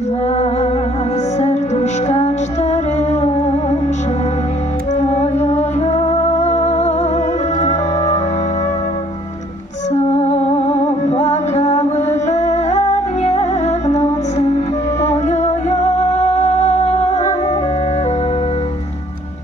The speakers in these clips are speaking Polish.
Dwa serduszka, cztery oczy, ojojoj, co płakały we dnie w nocy, ojojoj,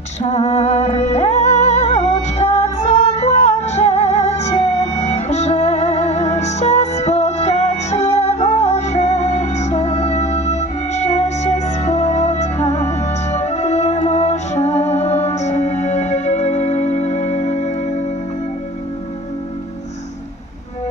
czarne oczka, co płaczecie, że się spotkać nie możecie, że się spotkać nie możecie.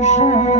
Żeby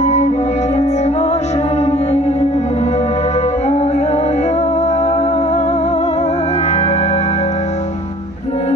chłopiec może miły, ojojoj,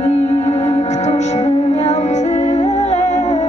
i któż by miał tyle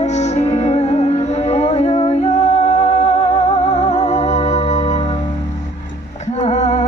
siły, ojojoj.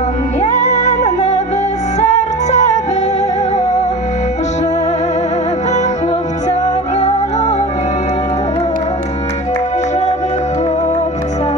Kamienne by serce było, żeby chłopca nie lubiło, żeby chłopca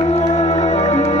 nie lubiło.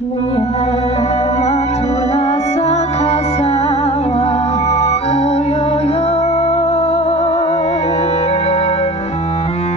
Mnie matula zakazała, ojojoj,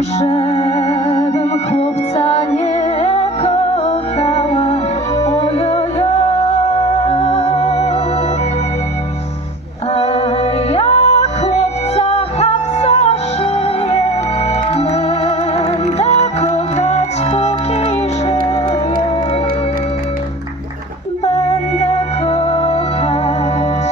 że